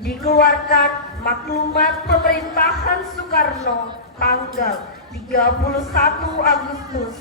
dikeluarkan maklumat pemerintahan Soekarno tanggal 31 Agustus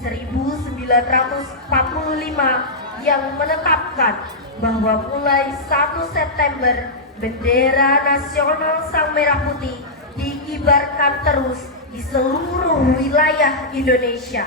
1945 yang menetapkan bahwa mulai 1 September bendera nasional Sang Merah Putih dikibarkan terus di seluruh wilayah Indonesia.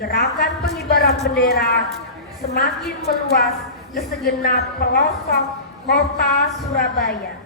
Gerakan pengibaran bendera semakin meluas ke segenap pelosok kota Surabaya.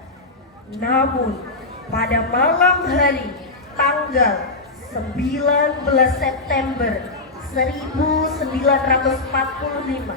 Namun, pada malam hari tanggal 19 September 1945,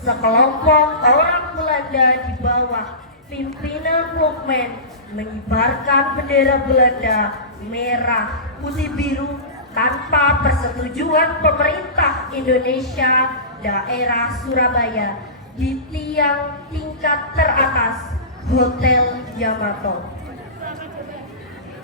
sekelompok orang Belanda di bawah pimpinan Ploegman mengibarkan bendera Belanda merah, putih, biru tanpa persetujuan pemerintah Indonesia daerah Surabaya di tiang tingkat teratas Hotel Yamato.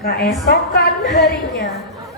Keesokan harinya,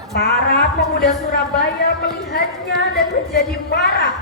para pemuda Surabaya melihatnya dan menjadi marah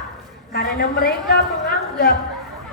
karena mereka menganggap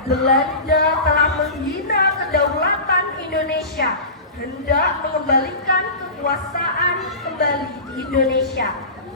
Belanda telah menghina kedaulatan Indonesia, hendak mengembalikan kekuasaan kembali di Indonesia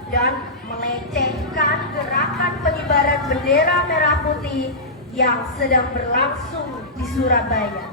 dan melecehkan gerakan pengibaran bendera merah putih yang sedang berlangsung di Surabaya.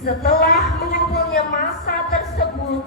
Setelah mengumpulnya massa tersebut,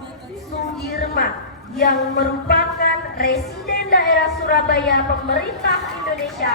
Sudirman yang merupakan residen daerah Surabaya pemerintah Indonesia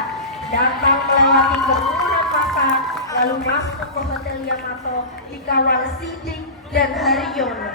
datang melewati kerumunan massa lalu masuk ke Hotel Yamato dikawal Sidik dan Haryono.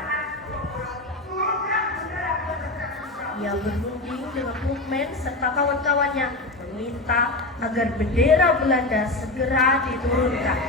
Ia berunding dengan Ploegman serta kawan-kawannya meminta agar bendera Belanda segera diturunkan.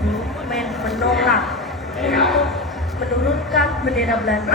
Ploegman menolak untuk menurunkan bendera Belanda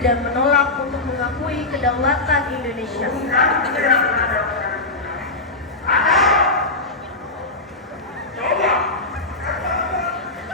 dan menolak untuk mengakui kedaulatan Indonesia.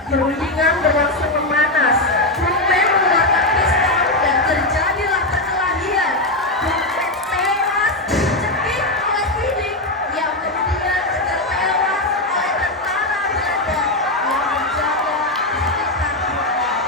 Perundingan berlangsung memanas. Ploegman menggunakan pistol dan terjadilah perkelahian. Ploegman tewas dicekik oleh Sidik yang kemudian juga tewas oleh tentara Belanda yang berjaga di sekitar Ploegman.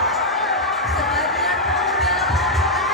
Sebagian pemuda mulai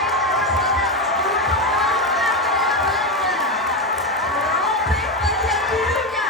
merobek bagian birunya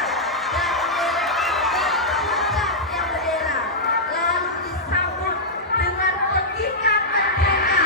dan menurunkan yang bendera, lalu disambut dengan petikan merdeka.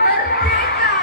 Merdeka!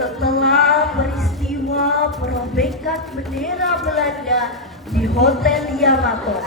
Setelah peristiwa perobekan bendera Belanda di Hotel Yamato,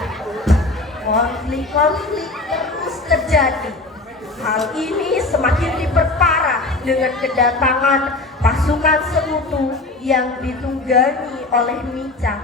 konflik-konflik terus terjadi. Hal ini semakin diperparah dengan kedatangan pasukan sekutu yang ditunggangi oleh Micha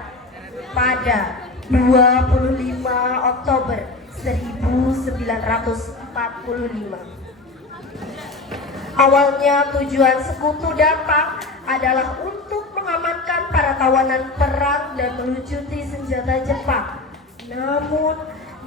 pada 25 Oktober 1945. Awalnya tujuan sekutu datang adalah untuk mengamankan para tawanan perang dan melucuti senjata Jepang. Namun,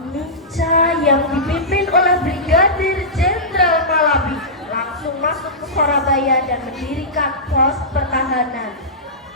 Micha yang dipimpin oleh Brigadir Jenderal Malabi langsung masuk ke Surabaya dan mendirikan pos pertahanan.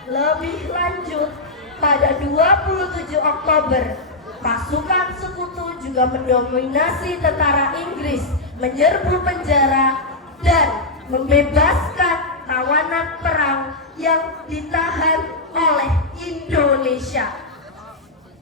Lebih lanjut, pada 27 Oktober, pasukan sekutu juga mendominasi tentara Inggris, menyerbu penjara dan membebaskan tawanan perang yang ditahan oleh Indonesia.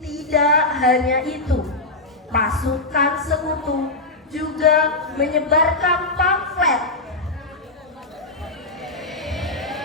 Tidak hanya itu, pasukan sekutu juga menyebarkan pamflet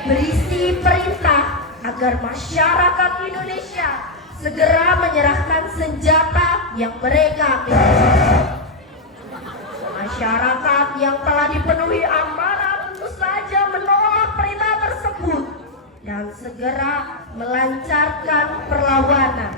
berisi perintah agar masyarakat Indonesia segera menyerahkan senjata yang mereka miliki. Masyarakat yang telah dipenuhi amarah tentu saja menolak perintah tersebut dan segera melancarkan perlawanan.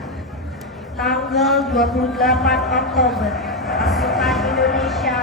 Tanggal 28 Oktober, pasukan Indonesia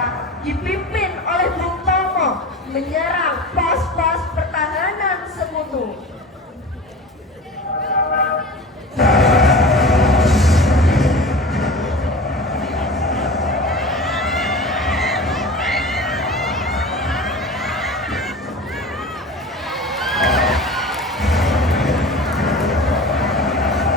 dipimpin oleh Bung Tomo menyerang pos-pos pertahanan sekutu.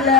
1945.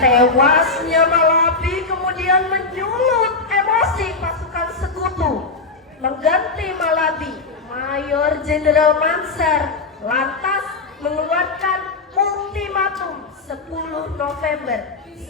Tewasnya Malabi kemudian menyulut emosi pasukan sekutu. Mengganti Malabi, Mayor Jenderal Mansur lantas mengeluarkan ultimatum 10 November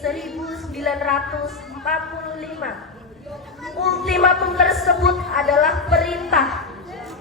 1945. Ultimatum tersebut adalah perintah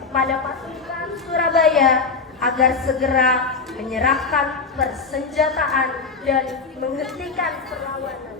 kepada pasukan Surabaya agar segera menyerahkan persenjataan dan menghentikan perlawanan.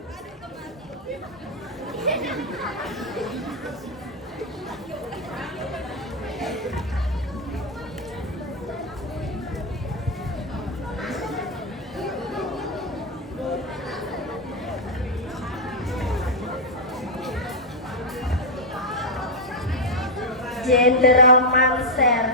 Jenderal Mansur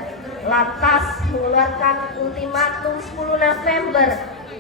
lantas mengeluarkan ultimatum 10 November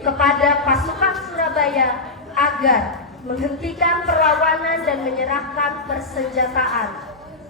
kepada pasukan Surabaya agar menghentikan perlawanan dan menyerahkan persenjataan.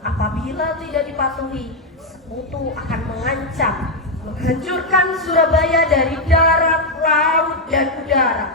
Apabila tidak dipatuhi, sekutu akan mengancam menghancurkan Surabaya dari darat, laut, dan udara.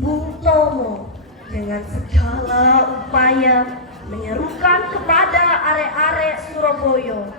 Bung Tomo dengan segala upaya menyerukan kepada arek-arek Surabaya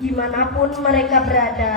dimanapun mereka berada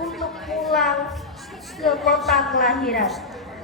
untuk pulang ke kota kelahiran.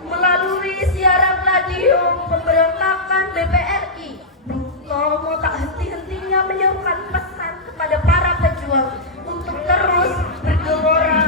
Melalui siaran radio pemberontakan BPRI, Bung Tomo tak henti-hentinya menyerukan pesan kepada para pejuang untuk terus bergelora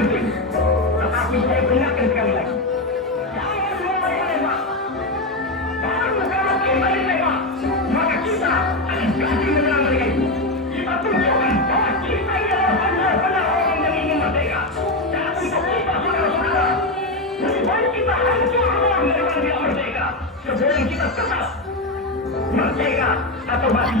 merdeka atau mati.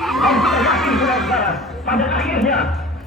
Kalau kita yakin saudara-saudara, pada akhirnya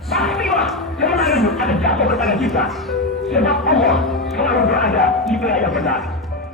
pastilah kemenangan akan jatuh ke tangan kita. Sebab Allah selalu berada di pihak yang benar.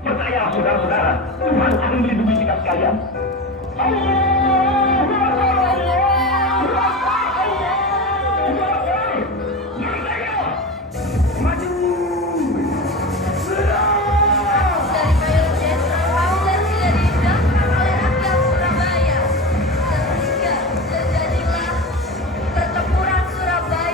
Percaya saudara-saudara, Tuhan akan melindungi kita sekalian.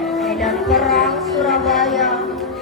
Medan perang Surabaya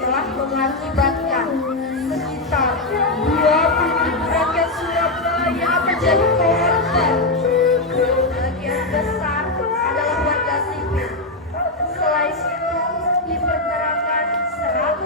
telah mengakibatkan sekitar 20 rakyat Surabaya menjadi korban. Sebagian besar adalah warga sipil. Selain itu, diperkirakan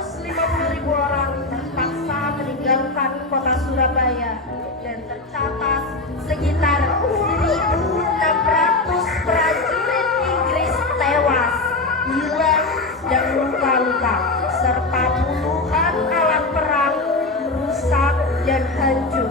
150.000 orang terpaksa meninggalkan kota Surabaya dan tercatat sekitar 1.600 prajurit Inggris tewas, hilang, dan luka-luka, serta puluhan alat perang rusak dan hancur.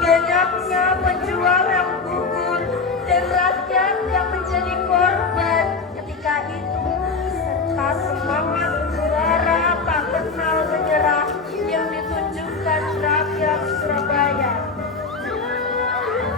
Banyaknya pejuang yang gugur dan rakyat yang menjadi korban ketika itu, serta semangat juara tak kenal menyerah yang ditunjukkan rakyat Surabaya.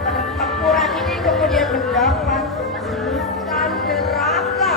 Pertempuran ini kemudian mendapat julukan neraka.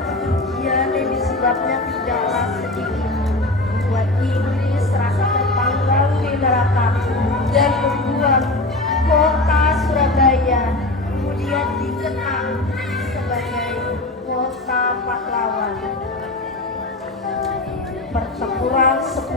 Kemudian disebabnya tidaklah sedikit membuat Inggris rasa terpanggang di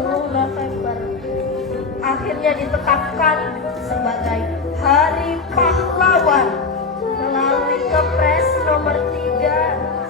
November akhirnya ditetapkan sebagai Hari Pahlawan melalui Kepres nomor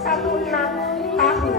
316 tahun